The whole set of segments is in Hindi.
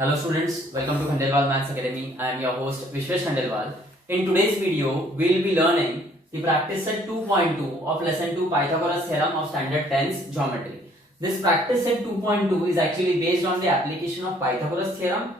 Hello students, welcome to Khandelwal Maths Academy. I am your host Vishwesh Khandelwal. In today's video, we will be learning the practice set 2.2 of lesson 2 Pythagoras theorem of standard 10's geometry. This practice set 2.2 is actually based on the application of Pythagoras theorem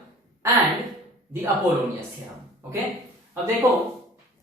and the Apollonius theorem. Okay? अब देखो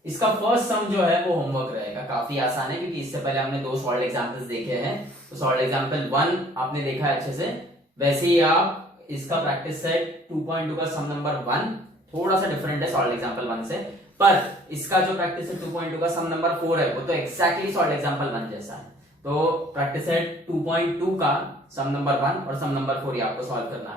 इसका फर्स्ट सम जो है वो होमवर्क रहेगा, काफी आसान है क्योंकि इससे पहले हमने दो सॉल्व एग्जांपल्स देखे हैं. तो सॉल्व एग्जांपल 1 आपने देखा है अच्छे से, वैसे ही आप इसका प्रैक्टिस सेट 2.2 का सम नंबर 1 थोड़ा सा डिफरेंट है सॉल्व एग्जांपल 1 से, पर इसका जो प्रैक्टिस सेट 2.2 का सम नंबर 4 है वो तो एक्जैक्टली सॉल्व एग्जांपल 1 जैसा है. तो प्रैक्टिस सेट 2.2 का सम नंबर 1 और सम नंबर 4 ये आपको सॉल्व करना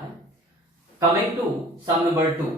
है. Coming to sum number 2,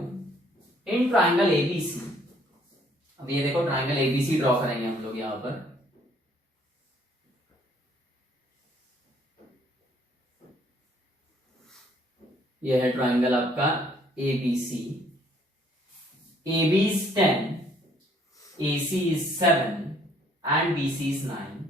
in triangle ABC. अब ये देखो ट्राइंगल एबीसी ड्रॉ करेंगे हम लोग यहां पर. यह है ट्राइंगल आपका ABC. AB is 10, AC is 7 and BC is 9.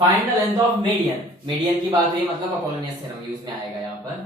Find the length of median. median की बात हुई मतलब अपोलोनियस थ्योरम यूज में आएगा यहाँ पर.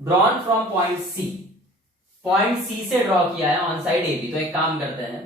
Drawn from point C. Point C से ड्रॉ किया है ऑन साइड AB. तो एक काम करते हैं,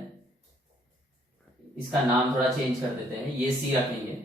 इसका नाम थोड़ा चेंज कर देते हैं, ये C रखेंगे.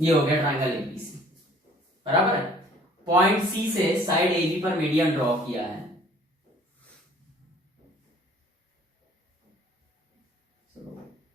ये हो गया ट्राइंगल एबीसी. बराबर है. पॉइंट C से साइड AB पर मीडियन ड्रॉ किया है.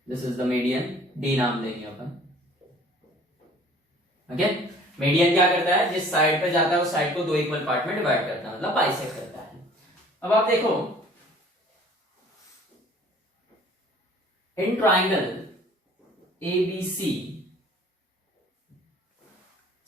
This is the median, D नाम देंगे अपन. ओके. मीडियन क्या करता है, जिस साइड पे जाता है उस साइड को दो इक्वल पार्ट में डिवाइड करता है, मतलब बाइसेक्ट करता है. अब आप देखो in triangle ABC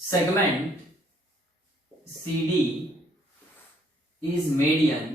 segment CD is median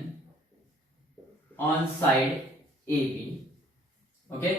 on side AB. Okay.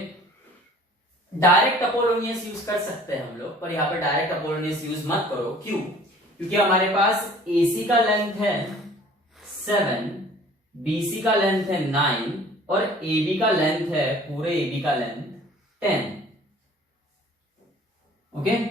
Direct Apollonius use कर सकते हैं हम लोग, पर यहां पे डायरेक्ट अपोलोनियस यूज मत करो. क्यों? क्योंकि हमारे पास AC का लेंथ है 7, BC का लेंथ है 9 और AB का लेंथ है, पूरे AB का लेंथ 10. ओके.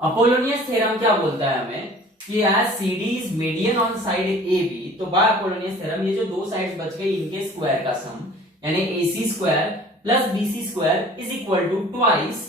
अपोलोनियस थ्योरम क्या बोलता है हमें कि as CD is median on side AB, तो बाय अपोलोनियस थ्योरम ये जो दो साइड्स बच गई इनके स्क्वायर का सम यानी AC square plus BC square is equal to twice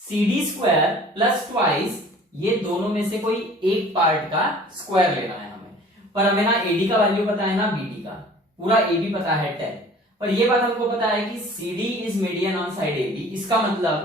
CD square plus twice ये दोनों में से कोई एक पार्ट का स्क्वायर लेना है हमें. पर हमें ना AD का वैल्यू पता है ना BD का, पूरा AB पता है 10, पर ये बात हमको पता है कि CD is median on side AB. इसका मतलब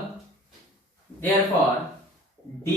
therefore D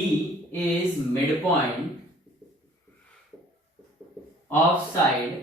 is midpoint of side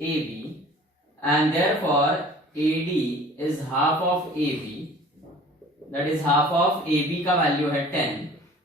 AB and therefore AD is half of AB, that is half of AB का वैल्यू है 10.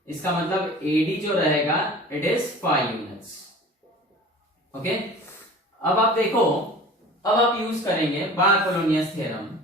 इसका मतलब AD जो रहेगा it is 5 units. ओके. अब आप देखो, अब आप यूज करेंगे by Apollonius theorem.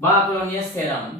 By Apollonius theorem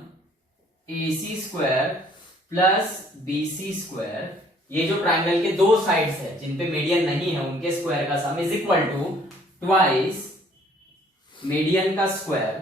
AC square plus BC square, ये जो ट्राइंगल के दो साइड्स है जिन पे मीडियन नहीं है उनके स्क्वायर का sum is equal to twice median का स्क्वायर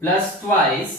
प्लस ट्वाइस.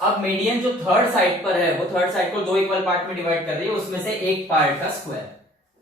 अब मीडियन जो थर्ड साइड पर है वो थर्ड साइड को दो इक्वल पार्ट में डिवाइड कर रही है, उसमें से एक पार्ट का स्क्वायर,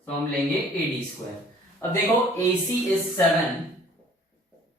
तो हम लेंगे AD स्क्वायर. अब देखो AC इज 7,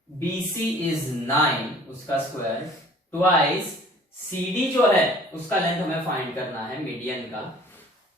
BC is 9 उसका स्क्वायर ट्वाइस CD जो है उसका लेंथ हमें फाइंड करना है मीडियन का,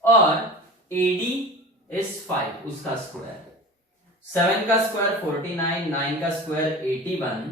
और AD is 5 उसका स्क्वायर. 7 का स्क्वायर 49, 9 का square 81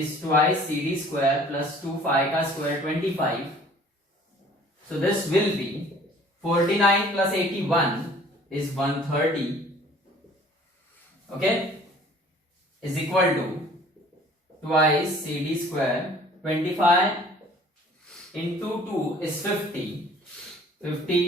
is twice CD square plus 2 5 का square 25. So this will be 49 plus 81 is 130. Okay, is equal to twice CD square 25 into 2 is 50. 50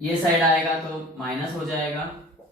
ये साइड आएगा तो माइनस हो जाएगा,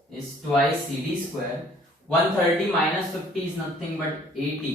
is twice CD square. 130 minus 50 is nothing but 80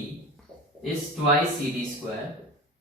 is twice CD square.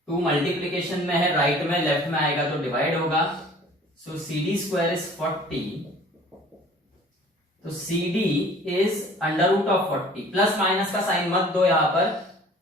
2 multiplication में है, राइट में लेफ्ट में आएगा तो डिवाइड होगा, so CD square is 40. तो CD is under root of 40. Plus minus का साइन मत दो, यहां पर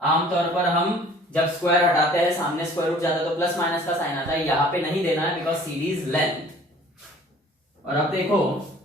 आमतौर पर हम जब स्क्वायर हटाते हैं सामने स्क्वायर रूट जाता है तो प्लस माइनस का साइन आता है, यहाँ पे नहीं देना है बिकॉज CD इज लेंथ। और अब देखो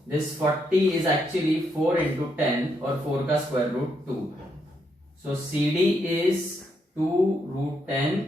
दिस 40 इज एक्चुअली 4 into 10 और 4 का square root 2, so CD is 2 root 10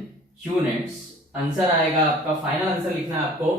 units. Answer आएगा आपका, फाइनल आंसर लिखना है आपको,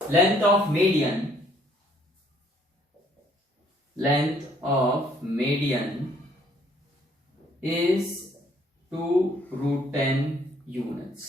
length of median is 2 root 10 units.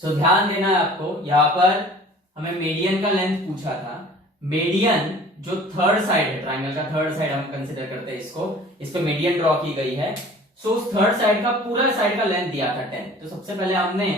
So ध्यान देना है आपको, यहां पर हमें मीडियन का लेंथ पूछा था। मीडियन जो थर्ड साइड है, ट्रायंगल का थर्ड साइड हम कंसीडर करते हैं इसको, इस पे मीडियन ड्रॉ की गई है। सो उस थर्ड साइड का पूरा साइड का लेंथ दिया था 10। तो सबसे पहले हमने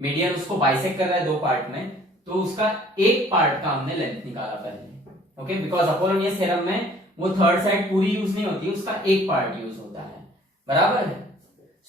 मीडियन उसको बाइसेक्ट कर रहा है दो पार्ट में, तो उसका एक पार्ट का हमने लेंथ निकाला पहले। ओके, बिकॉज अपोलोनियस थ्योरम में वो थर्ड साइड पूरी यूज नहीं होती, उसका एक पार्ट यूज होता है, बराबर है।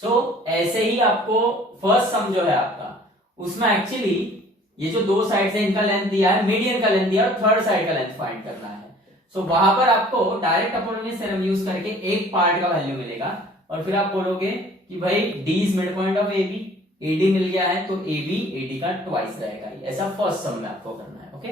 सो ऐसे ही आपको फर्स्ट सम जो है आपका, उसमें एक्चुअली ये जो दो साइड से इनका लेंथ दिया है, मीडियन का लेंथ दिया है और थर्ड साइड का लेंथ फाइंड करना है। सो वहां पर आपको डायरेक्ट अपोलोनियस थ्योरम यूज करके एक पार्ट का वैल्यू मिलेगा और फिर आप बोलोगे कि भाई D is mid point of AB, AD मिल गया है तो AB AD का ट्वाइस रहेगा। ऐसा फर्स्ट सम में आपको करना है। ओके,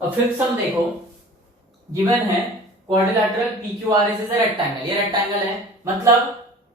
अब फिफ्थ सम देखो, गिवन है quadrilateral PQRS is a rectangle. ये रेक्टेंगल है, मतलब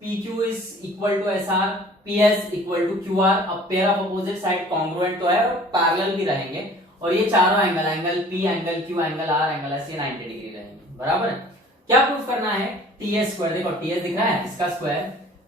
PQ is equal to SR, PS equal to QR। अब pair of opposite side congruent तो है और पैरेलल भी रहेंगे, और ये चारों angle P, angle Q, angle R, angle S, ये 90 डिग्री रहेंगे, बराबर है। क्या प्रूफ करना है? TS स्क्वायर, देखो TS दिख रहा है, इसका square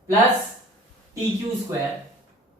plus TQ square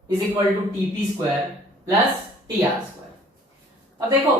is equal to TP square plus TR square. अब देखो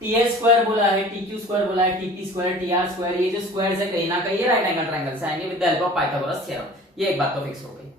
TS स्क्वायर बोला है, TQ स्क्वायर बोला है, TP स्क्वायर, TR स्क्वायर, ये जो स्क्वायर है कहीं ना कहीं राइट एंगल ट्रायंगल से आएंगे with the help of Pythagoras theorem. ये एक बात तो फिक्स हो गई।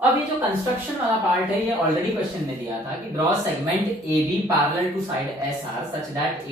अब ये जो कंस्ट्रक्शन वाला पार्ट है, ये ऑलरेडी क्वेश्चन में दिया था कि draw segment AB parallel to side SR such that A',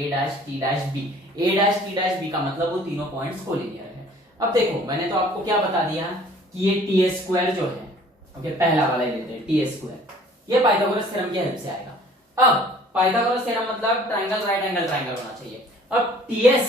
T', B का मतलब वो तीनों पॉइंट्स कोलिनियर है। अब देखो मैंने तो आपको क्या बता दिया कि ये TS स्क्वायर जो है, ओके पहला वाला ही लेते हैं TS स्क्वायर, ये पाइथागोरस थ्योरम की हेल्प से आएगा। अब पाइथागोरस थ्योरम मतलब ट्रायंगल राइट एंगल ट्रायंगल होना चाहिए। अब TS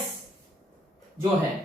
जो है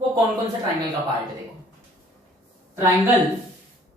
वो कौन कौन से ट्रायंगल का पार्ट है? देखो ट्रायंगल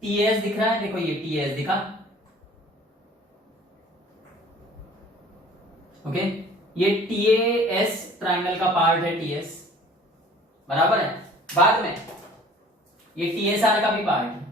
TS दिख रहा है, देखो ये TS दिखा, ओके ये TAS ट्रायंगल का पार्ट है TS, बराबर है। बाद में ये TSR का भी पार्ट है,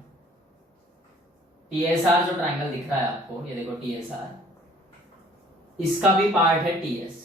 TSR जो ट्रायंगल दिख रहा है आपको, ये देखो TSR, इसका भी पार्ट है TS।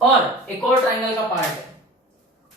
और एक और ट्रायंगल का पार्ट है,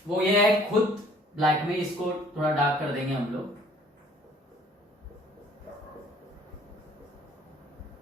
वो ये है खुद ब्लैक में, इसको थोड़ा डार्क कर देंगे हम लोग,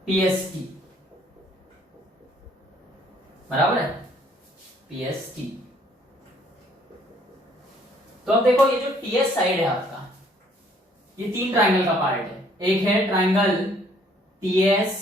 PST, बराबर है PST। तो अब देखो ये जो TS साइड है आपका, ये तीन ट्रायंगल का पार्ट है। एक है ट्रायंगल TS,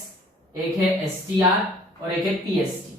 एक है STR और एक है PST।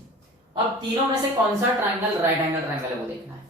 अब तीनों में से कौन सा ट्रायंगल राइट एंगल ट्रायंगल है वो देखना है।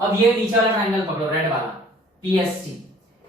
अब ये नीचे वाला ट्रायंगल पकड़ो, रेड वाला PST,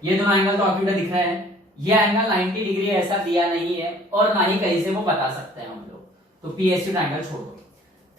ये दोनों एंगल तो ऑक्यूटा दिख रहा है, ये एंगल 90 डिग्री ऐसा दिया नहीं है और ना ही कहीं से वो बता सकते हैं हम लोग, तो PST ट्रायंगल छोड़ दो।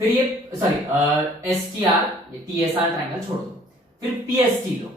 फिर ये सॉरी STR, ये TSR ट्रायंगल छोड़ दो, फिर PST लो।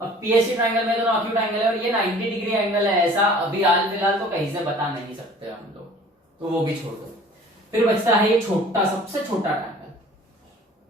अब PST ट्रायंगल में दोनों ऑक्यूटा एंगल है और ये 90 डिग्री एंगल है ऐसा अभी हाल फिलहाल तो कहीं से बता नहीं सकते हम लोग, तो वो भी छोड़ दो। फिर बचता है ये छोटा, सबसे छोटा ट्रायंगल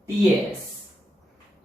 TAS,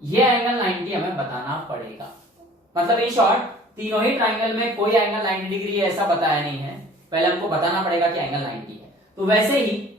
ये एंगल 90 हमें बताना पड़ेगा। मतलब इन शॉर्ट तीनों ही ट्रायंगल में कोई एंगल 90 डिग्री ऐसा बताया नहीं है, पहले हमको बताना पड़ेगा कि एंगल 90 है। तो वैसे ही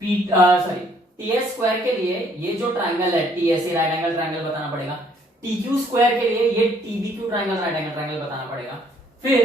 TS स्क्वायर के लिए ये जो ट्रायंगल है TS, राइट एंगल ट्रायंगल बताना पड़ेगा। TQ स्क्वायर के लिए ये TBQ triangle right angle triangle बताना पड़ेगा। फिर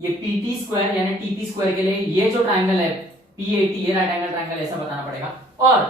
ये PT स्क्वायर यानी TP स्क्वायर के लिए ये जो ट्रायंगल है PAT, ये राइट एंगल ट्रायंगल ऐसा बताना पड़ेगा। और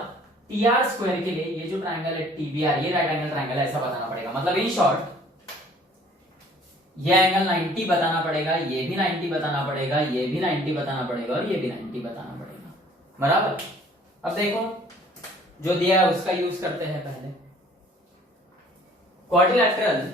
TR स्क्वायर के लिए ये जो ट्रायंगल है TBR, ये राइट एंगल ट्रायंगल ऐसा बताना पड़ेगा। मतलब इन शॉर्ट ये एंगल 90 बताना पड़ेगा, ये भी 90 बताना पड़ेगा, ये भी 90 बताना पड़ेगा और ये भी 90 बताना पड़ेगा, बराबर। अब देखो जो दिया है उसका यूज करते हैं पहले। Quadrilateral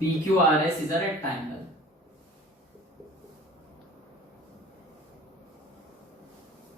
PQRS is a rectangle,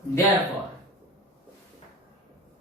therefore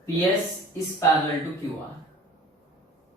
PS is parallel to QR।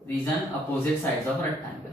Reason opposite sides of rectangle.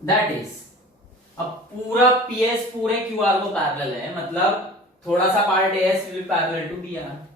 That is, अब पूरा पीएस पूरे क्यूआर को पैरेलल है, मतलब थोड़ा सा part AS will be parallel to BR.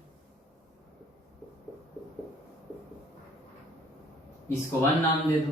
इसको 1 नाम दे दो,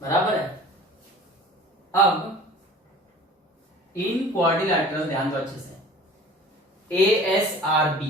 बराबर है। अब इन क्वाड्रिलैटरल, ध्यान दो अच्छे से, ASRB,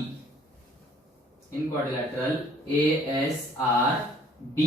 in quadrilateral ASRB,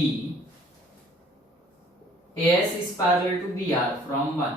AS is parallel to BR from 1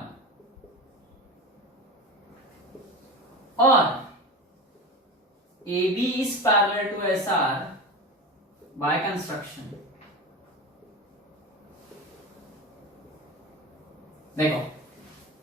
और AB is parallel to SR by construction। देखो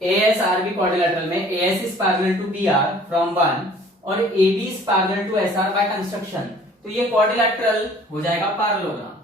ASRB क्वाड्रिलैटरल में AS is parallel to BR from 1 और AB is parallel to SR by construction, तो ये क्वाड्रिलैटरल हो जाएगा parallelogram.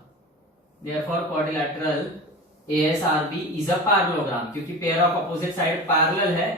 Therefore quadrilateral ASRB is a parallelogram, क्योंकि pair of opposite side parallel है,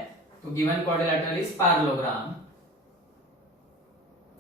तो गिवन क्वाड्रिलैटरल इज पैरेललोग्राम।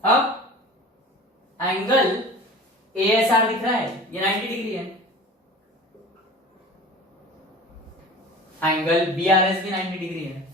अब एंगल ASR दिख रहा है, ये 90 डिग्री है। एंगल BRS भी 90 डिग्री है।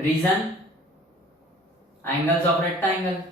रीजन, एंगल्स ऑफ रेक्टेंगल,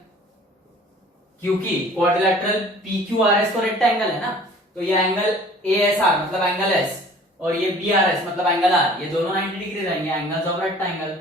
क्योंकि क्वाड्रिलैटरल PQRS तो रेक्टेंगल है ना, तो ये एंगल ASR मतलब एंगल S और ये BRS मतलब एंगल R, ये दोनों 90 डिग्री रहेंगे, एंगल्स ऑफ रेक्टेंगल।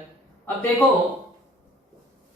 अब देखो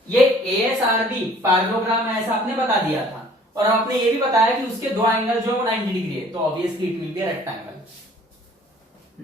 ये ASRB पैरेललोग्राम है, ऐसा आपने बता दिया था, और आपने ये भी बताया कि उसके दो एंगल जो है 90 डिग्री है, तो obviously it will be a rectangle.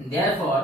Therefore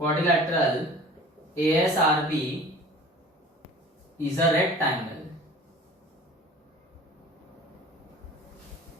quadrilateral ASRB is a rectangle.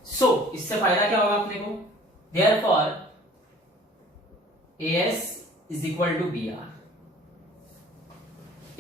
So इससे फायदा क्या होगा अपने को, therefore AS is equal to BR,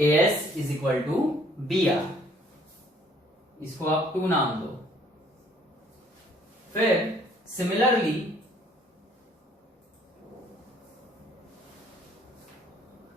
AS is equal to BR, इसको आप 2 नाम दो। फिर similarly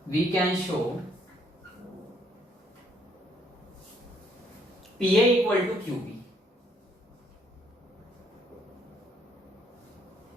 we can show PA equal to QB,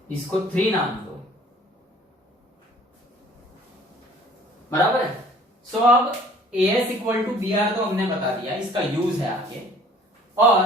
इसको 3 नाम दो, बराबर है। सो अब AS इक्वल टू BR तो हमने बता दिया, इसका यूज है आगे, और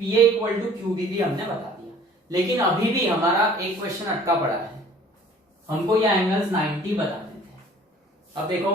PA इक्वल टू QB भी हमने बता दिया। लेकिन अभी भी हमारा एक क्वेश्चन अटका पड़ा है, हमको ये एंगल्स 90 बताने थे। अब देखो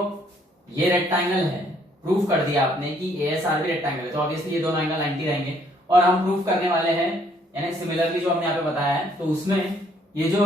ये रेक्टेंगल है, प्रूफ कर दिया आपने कि ASR भी रेक्टेंगल है, तो ऑब्वियसली ये दोनों एंगल 90 रहेंगे, और हम प्रूफ करने वाले हैं, यानी सिमिलरली जो हमने यहाँ पे बताया है, तो उसमें ये जो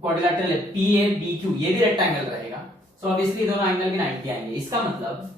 क्वाड्रिलैटरल है PABQ ये भी रेक्टेंगल रहेगा, सो ऑब्वियसली दोनों एंगल भी 90 आएंगे। इसका मतलब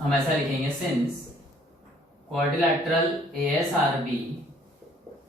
हम ऐसा लिखेंगे, since quadrilateral ASRB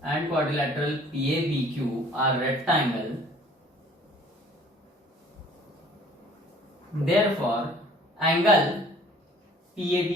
and quadrilateral PABQ are rectangle, therefore angle PAB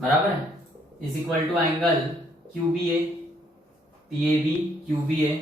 बराबर है is equal to angle QBA, PAB QBA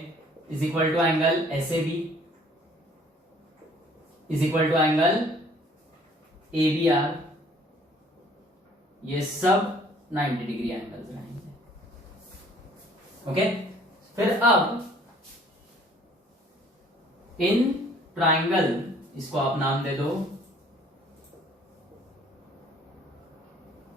is equal to angle SAB is equal to angle ABR, ये सब 90 डिग्री एंगल्स रहेंगे। ओके, फिर अब इन ट्राइंगल, इसको आप नाम दे दो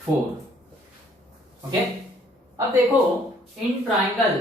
फोर। ओके, अब देखो इन ट्राइंगल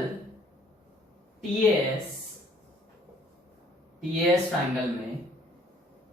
TAS ट्राइंगल में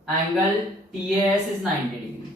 एंगल TAS इज 90 डिग्री,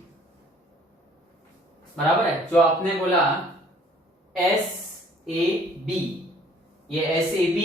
बराबर है। जो आपने बोला SAB, ये SAB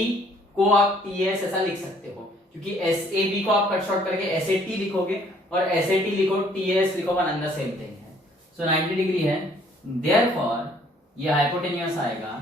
को आप TAS ऐसा लिख सकते हो, क्योंकि SAB को आप कट शॉर्ट करके SAT लिखोगे, और SAT लिखो TAS लिखो, one and the same thing है। सो 90 डिग्री है, देयरफॉर ये हाइपोटेन्यूस आएगा,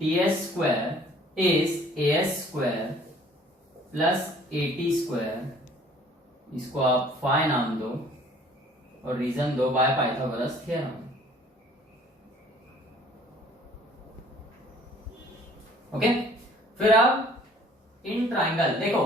TS square is AS square plus AT square, इसको आप फाई नाम दो, और रीजन दो बाय पाइथागोरस थ्योरम। ओके, फिर अब इन ट्राइंगल देखो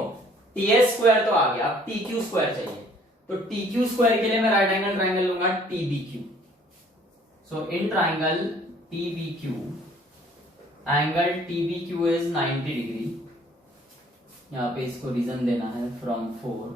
टी एस स्क्वायर तो आ गया, अब टी क्यू स्क्वायर चाहिए, तो टी क्यू स्क्वायर के लिए मैं राइट एंगल ट्राइंगल लूंगा T B Q. So in triangle T B Q angle T B Q is 90 degree. यहाँ पे इसको रीजन देना है फ्रॉम 4,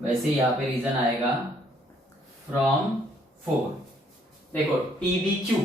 वैसे यहाँ पे रीजन आएगा फ्रॉम 4। देखो टी बी क्यू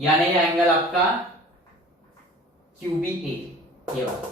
यानी ये एंगल आपका क्यू बी ए, ये वाला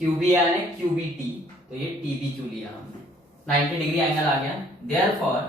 क्यू बी यानी क्यू बी टी, तो ये टी बी क्यू लिया हमने, 90 डिग्री एंगल आ गया। Therefore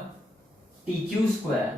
T Q square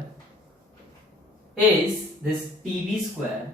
is this T B square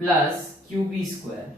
plus Q B square,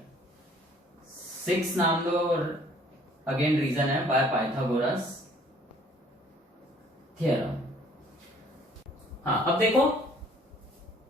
6 नाम दो और अगेन रीजन है बाय पाइथागोरस थ्योरम। हाँ अब देखो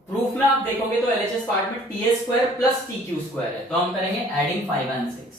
प्रूफ में आप देखोगे तो एलएचएस पार्ट में T S square plus T Q square है, तो हम करेंगे एडिंग 5 and 6।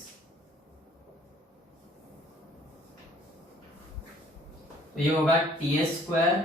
तो ये होगा T S square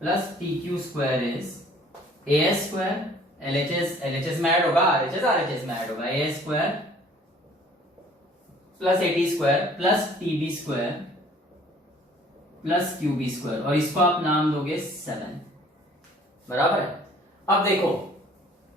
plus T Q square is A S square, LHS में ऐड होगा, आरएचएस में ऐड होगा, A square plus A T square plus T B square plus Q B square, और इसको आप नाम दोगे 7, बराबर है। अब देखो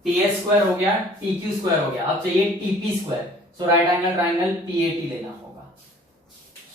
टी एस स्क्वायर हो गया, टी क्यू स्क्वायर हो गया, अब चाहिए TP square, so right angle triangle PAT लेना होगा।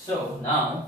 So now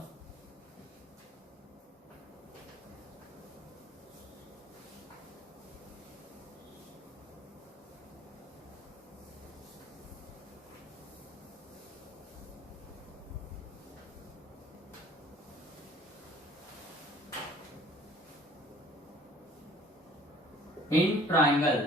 in triangle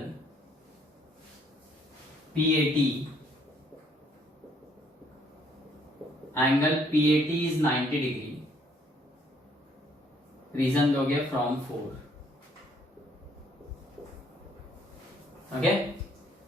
PAT, angle PAT is 90 degree, reason दोगे फ्रॉम 4। ओके,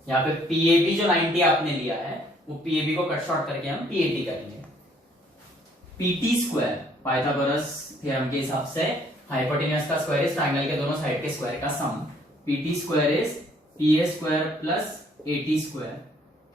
यहाँ पे PAB जो 90 आपने लिया है वो PAB को कट शॉर्ट करके हम PAT करेंगे। PT स्क्वायर पाइथागोरस थ्योरम के हिसाब से हाइपोटेन्यूज का स्क्वायर इज ट्राइंगल के दोनों साइड के स्क्वायर का सम, PT square is PA square plus AT square,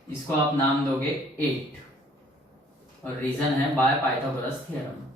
इसको आप नाम दोगे 8, और रीजन है बाय पाइथागोरस थ्योरम।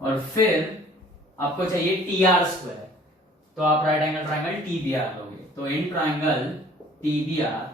और फिर आपको चाहिए TR स्क्वायर, तो आप राइट एंगल ट्राइंगल TBR लोगे, तो in triangle TBR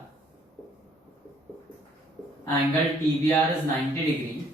angle TBR is 90 degree,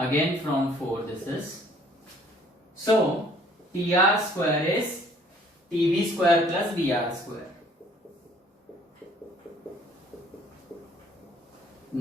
again from 4 this is, so TR square is TB square plus BR square,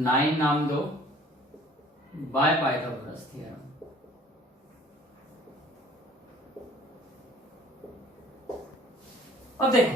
9 नाम दो बाय पाइथागोरस थ्योरम। अब देखो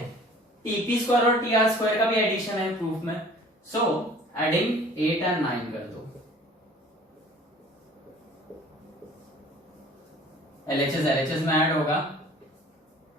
TP स्क्वायर और TR स्क्वायर का भी एडिशन है प्रूफ में, सो एडिंग 8 and 9 कर दो, एलएचएस में ऐड होगा,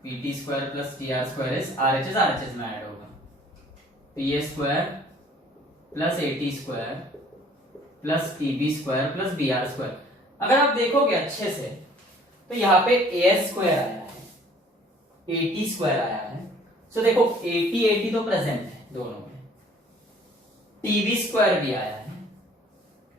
PT square plus TR square is RHS में ऐड होगा, PA square plus AT square plus TB square plus BR square. अगर आप देखोगे अच्छे से तो यहाँ पे एएस स्क्वायर आया है, एटी स्क्वायर आया है, सो देखो एटी तो प्रेजेंट है दोनों में, टीबी स्क्वायर भी आया है,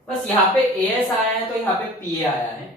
बस यहाँ पे एएस आया है तो यहाँ पे पीए आया है,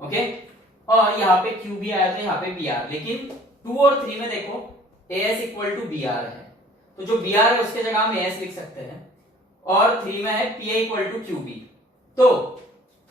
ओके, और यहाँ पे क्यू भी आया तो यहाँ पे बी आर, लेकिन 2 और 3 में देखो AS equal to B R है, तो जो बी आर है उसके जगह हम एएस लिख सकते हैं, और 3 में है पीए इक्वल टू क्यू बी, तो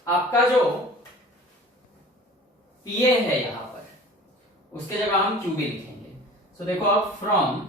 आपका जो पीए है यहां पर उसके जगह हम क्यू बी लिखेंगे। सो देखो अब फ्रॉम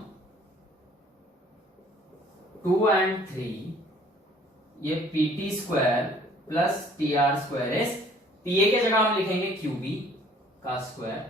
2 and 3 ये PT square plus TR square is, PA के जगह हम लिखेंगे क्यूबी का स्क्वायर,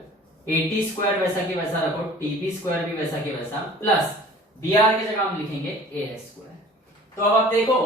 एटी स्क्वायर वैसा की वैसा रखो, टीबी स्क्वायर भी वैसा की वैसा, प्लस बीआर के जगह हम लिखेंगे एएस स्क्वायर। तो अब आप देखो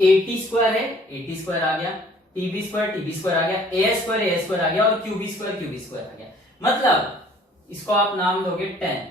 एटी स्क्वायर है, एटी स्क्वायर आ गया, टीबी स्क्वायर आ गया, एएस स्क्वायर आ गया, और क्यूबी स्क्वायर आ गया, मतलब इसको आप नाम दोगे 10,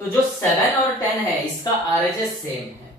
तो जो 7 और 10 है इसका आरएचएस सेम है,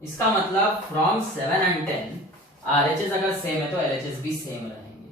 इसका मतलब फ्रॉम 7 एंड 10 आरएचएस अगर सेम है तो एलएचएस भी सेम रहेंगे।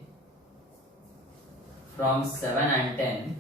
From 7 and 10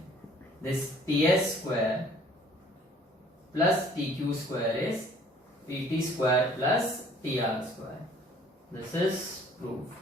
this TS square plus TQ square is PT square plus TR square, this is proved.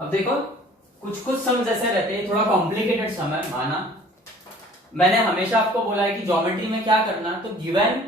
अब देखो कुछ कुछ सम जैसे रहते हैं, थोड़ा कॉम्प्लिकेटेड सम है माना, मैंने हमेशा आपको बोला है कि ज्योमेट्री में क्या करना, तो गिवन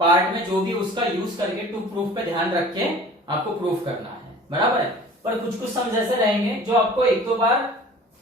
पार्ट में जो भी उसका यूज करके टू प्रूफ पे ध्यान रख के आपको प्रूफ करना है, बराबर है। पर कुछ कुछ सम जैसे रहेंगे जो आपको एक दो बार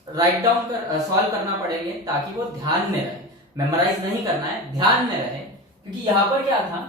राइट डाउन कर सॉल्व करना पड़ेंगे ताकि वो ध्यान में रहे, मेमोराइज नहीं करना है, ध्यान में रहे। क्योंकि यहां पर क्या था,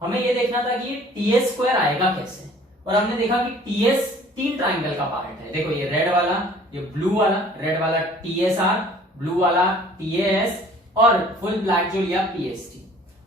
हमें ये देखना था कि टीएस स्क्वायर आएगा कैसे, और हमने देखा कि टीएस 3 ट्राइंगल का पार्ट है। देखो ये रेड वाला, ये ब्लू वाला, रेड वाला टीएसआर, ब्लू वाला टीएएस और फुल ब्लैक जो लिया पीएसटी,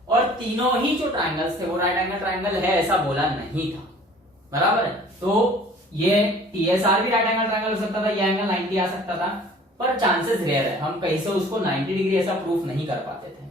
और तीनों ही जो ट्राइंगल्स थे वो राइट एंगल ट्राइंगल है ऐसा बोला नहीं था, बराबर है। तो ये टीएसआर भी राइट एंगल ट्राइंगल हो सकता था, ये एंगल 90 आ सकता था, पर चांसेस रेयर है, हम कहीं से उसको 90 डिग्री ऐसा प्रूफ नहीं कर पाते थे।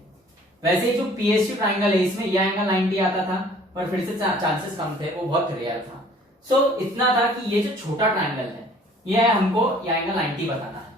वैसे जो पीएसटी ट्राइंगल है इसमें यह एंगल 90 आता था, पर फिर से चांसेस कम थे, वो बहुत रेयर था। सो इतना था कि ये जो छोटा ट्राइंगल है ये हमको ये एंगल 90 बताना है।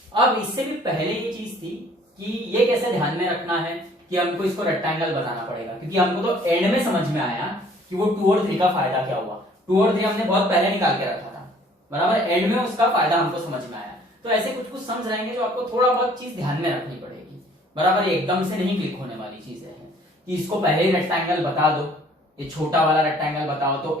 अब इससे भी पहले ये चीज थी कि ये कैसे ध्यान में रखना है कि हमको इसको रेक्टेंगल बताना पड़ेगा, क्योंकि हमको तो एंड में समझ में आया कि वो 2 और 3 का फायदा क्या हुआ। 2 और 3 हमने बहुत पहले निकाल के रखा था, बराबर, एंड में उसका फायदा हमको समझ में आया। तो ऐसे कुछ कुछ समझ रहेंगे जो आपको थोड़ा बहुत चीज ध्यान में रखनी पड़ेगी, बराबर, एकदम से नहीं क्लिक होने वाली चीजें हैं कि इसको पहले ही रेक्टेंगल बता दो, ये छोटा वाला रेक्टेंगल बताओ तो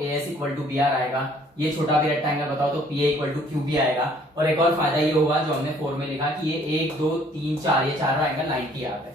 AS इक्वल टू BR आएगा, ये छोटा भी रेक्टेंगल बताओ तो PA इक्वल टू QB आएगा। और एक और फायदा ये होगा जो हमने 4 में लिखा कि ये 1 2 3 4 ये चारों एंगल 90 आ गए,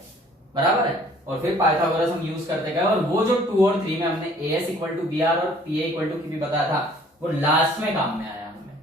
बराबर है। और फिर पाइथागोरस हम यूज करते गए, और वो जो 2 और 3 में हमने AS इक्वल टू BR और PA इक्वल टू QB बताया था वो लास्ट में काम में आया हमें।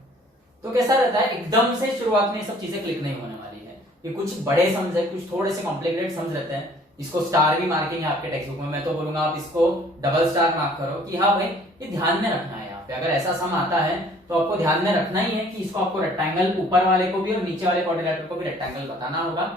तो कैसा रहता है, एकदम से शुरुआत में ये सब चीजें क्लिक नहीं होने वाली है, ये कुछ बड़े सम्स है, कुछ थोड़े से कॉम्प्लिकेटेड सम्स रहते हैं। इसको स्टार भी मार्किंग है आपके टेक्स्ट बुक में, मैं तो बोलूंगा आप इसको डबल स्टार मार्क करो कि हाँ भाई ये ध्यान में रखना है। यहाँ पे अगर ऐसा सम आता है तो आपको ध्यान में रखना ही है कि इसको आपको रेक्टेंगल ऊपर वाले को भी और नीचे वाले क्वाड्रिलेटरल को भी रेक्टेंगल बताना होगा,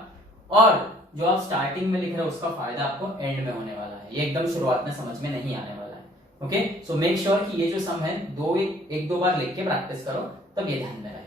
और जो आप स्टार्टिंग में लिख रहे हो उसका फायदा आपको एंड में होने वाला है, ये एकदम शुरुआत में समझ में नहीं आने वाला है। ओके, सो मेक श्योर कि ये जो सम है एक दो बार लिख के प्रैक्टिस करो, तब ये ध्यान में रहे।